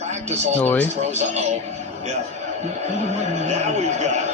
Practice all those throws. Uh-oh. Yeah. Now we've got.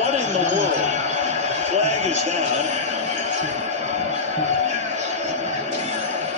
What in the world? Flag is down.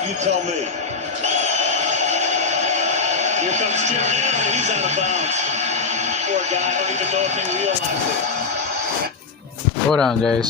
You tell me. Here comes Giordano. He's out of bounds. Poor guy. I don't even know if he realizes it. Hold on, guys.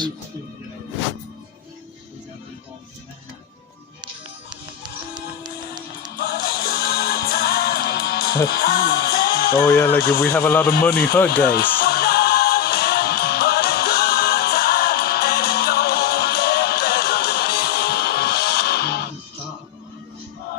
Oh yeah, like if we have a lot of money, huh, guys?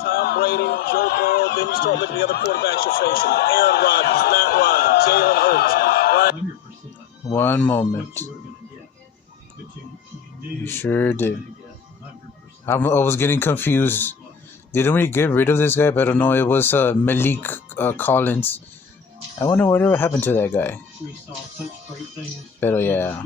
Tom Brady, Joe Burrow, then you start looking at the other quarterbacks you're facing. Aaron Rodgers, Matt Ryan, Jalen Hurts. One moment. You sure did. I was getting confused. Didn't we get rid of this guy? But I don't know. It was Malik Collins. I wonder whatever happened to that guy. But yeah.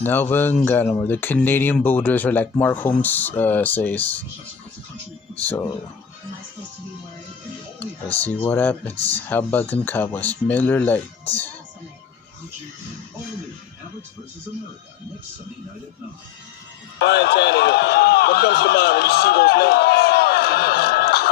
Melvin Gallimore, the Canadian Bulldozer, like Mark Holmes says. So let's see what happens. How about them Cowboys? Miller Lite. Ryan Tannehill. What comes to mind when you see those names?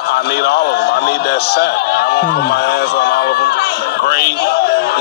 I need all of them. I need that sack. I want to put my hands on all of them. Great,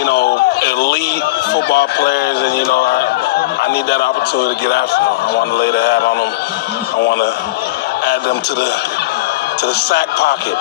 elite football players, and I need that opportunity to get after them. I want to lay the hat on them. I want to add them to the sack pocket.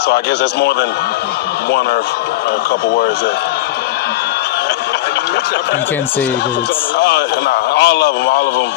So I guess that's more than one or a couple words there. You can't say it because it's... all of them,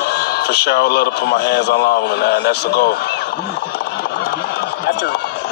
for sure. I would love to put my hands on all of them, and that's the goal. After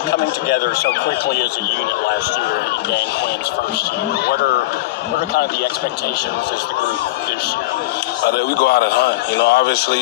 coming together so quickly as a unit last year in Dan Quinn's first year, what are kind of the expectations as the group this year? That we go out and hunt. Obviously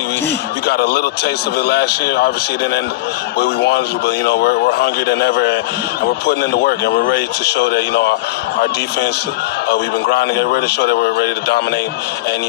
we got a little taste of it last year. Obviously it didn't end the way we wanted to, but we're hungry than ever, and we're putting in the work, and we're ready to show that our defense. We've been grinding. We're ready to show that we're ready to dominate and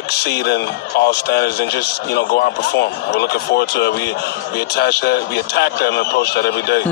exceed in all standards and just go out and perform. We're looking forward to it. We attack that and approach that every day.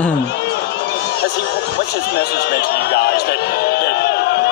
What's his message been to you guys that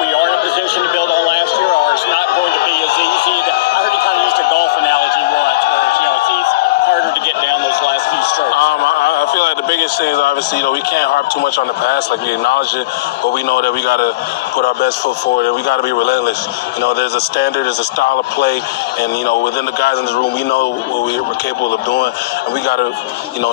we are in a position to build on last year, or it's not going to be as easy? I heard he kind of used a golf analogy once, where it's harder to get down those last few strokes. I feel like the biggest thing is obviously we can't harp too much on the past. Like, we acknowledge it, but we know that we got to put our best foot forward, and we got to be relentless. There's a standard, there's a style of play, and within the guys in this room, we know what we're capable of doing, and we got to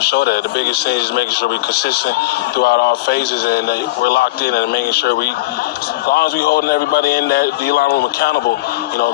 show that. The biggest thing is making sure we're consistent throughout all phases, and we're locked in, and making sure as long as we holding everybody in that D-line room accountable,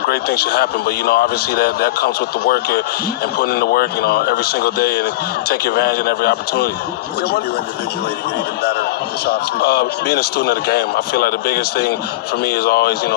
great things should happen. But obviously that comes with the work and putting in the work every single day, and take advantage of every opportunity. What do you do individually to get even better this offseason? Being a student of the game, I feel like the biggest thing for me is always, the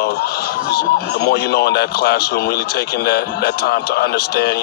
more in that classroom, really taking that time to understand,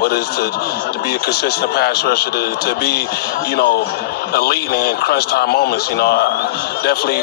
what it is to be a consistent pass rusher, to be, elite in crunch time moments. I definitely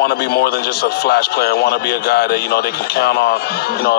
want to be more than just a flash player. I want to be a guy that, they can count on,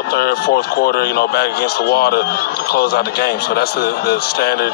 third, fourth quarter, back against the wall to close out the game. So that's the standard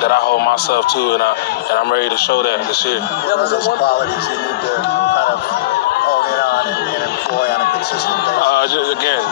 that I hold myself to, and I'm ready to show that this year. What are those qualities you need to kind of hone in on and employ on a consistent basis?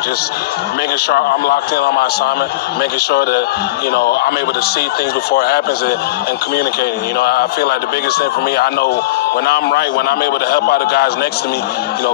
Just making sure I'm locked in on my assignment, making sure that, I'm able to see things before it happens, and communicating. I feel like the biggest thing for me, I know when I'm right, when I'm able to help out the guys next to me,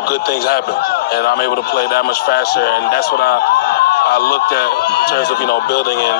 good things happen, and I'm able to play that much faster, and that's what I looked at in terms of, building and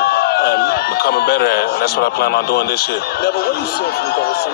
becoming better at it. And that's what I plan on doing this year. Neville, what do you see from Golson?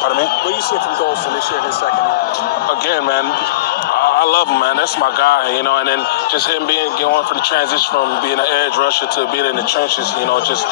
Pardon me? What do you see from Golson this year in his second year? Again, man, I love him, man. That's my guy, and then just him going for the transition from being an edge rusher to being in the trenches, just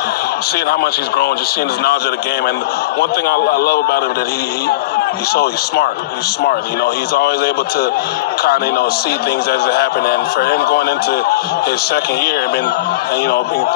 seeing how much he's grown, just seeing his knowledge of the game. And one thing I love about him that he's smart. He's smart. He's always able to kind of see things as they happen. And for him going into his second year and being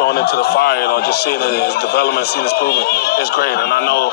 thrown into the fire, just seeing his development, seeing his improvement, it's great. And I know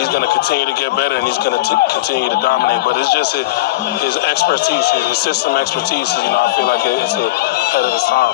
he's going to continue to get better, and he's going to continue to dominate. But it's just his expertise, his system expertise. I feel like it's ahead of his time.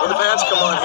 When the fans come on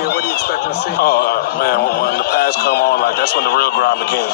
Man, when the pads come on, like that's when the real grind begins.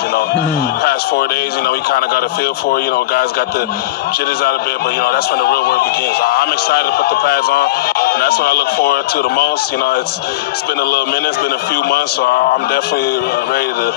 Past 4 days, we kind of got a feel for it. Guys got the jitters out a bit, but that's when the real work begins. I'm excited to put the pads on, and that's what I look forward to the most. It's been a little minute, it's been a few months, so I'm definitely ready to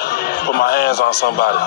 put my hands on somebody.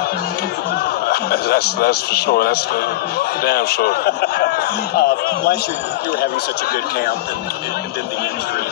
That's for sure. That's for damn sure. Last year, you were having such a good camp, and then the injury.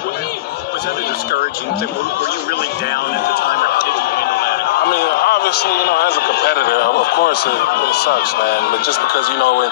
Was that discouraging? Were you really down at the time, or how did you handle that? I mean, obviously, as a competitor, of course, it sucks, man. But just because, when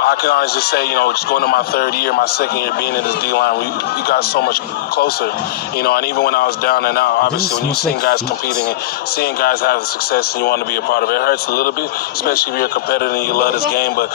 I can honestly say, just going to my third year, my second year being in this D-line, we got so much closer, and even when I was down and out, obviously when you're seeing guys competing and seeing guys have success and you want to be a part of it, it hurts a little bit, especially if you're a competitor and you love this game. But,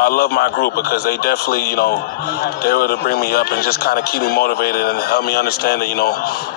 I love my group because they definitely, they were to bring me up and just kind of keep me motivated and help me understand that,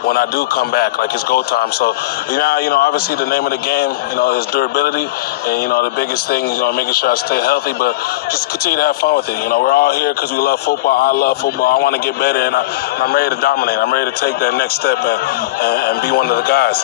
when I do come back, like it's go time. So, obviously the name of the game, is durability, and, the biggest thing is, making sure I stay healthy, but just continue to have fun with it. We're all here because we love football. I love football. I want to get better, and I'm ready to dominate. I'm ready to take that next step and be one of the guys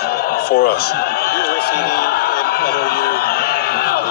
for us. You're with CD, and are you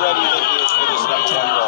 ready for this next one?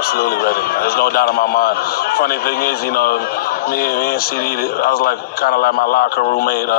Absolutely ready. There's no doubt in my mind. Funny thing is, me and CD, I was kind of like my locker roommate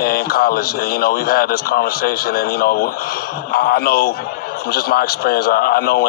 in college. And, we've had this conversation, and, I know from just my experience, I know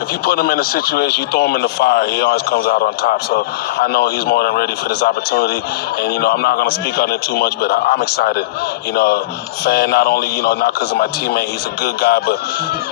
if you put him in a situation, you throw him in the fire, he always comes out on top. So I know he's more than ready for this opportunity. And, I'm not going to speak on it too much, but I'm excited. Fan, not only, not because of my teammate, he's a good guy, but,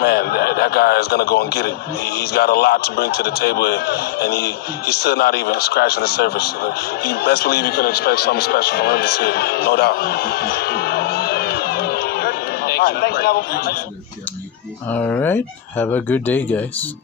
man, that guy is going to go and get it. He's got a lot to bring to the table, and he's still not even scratching the surface. You best believe you can expect something special from him this year, no doubt. Thanks, Neville. All right. Have a good day, guys.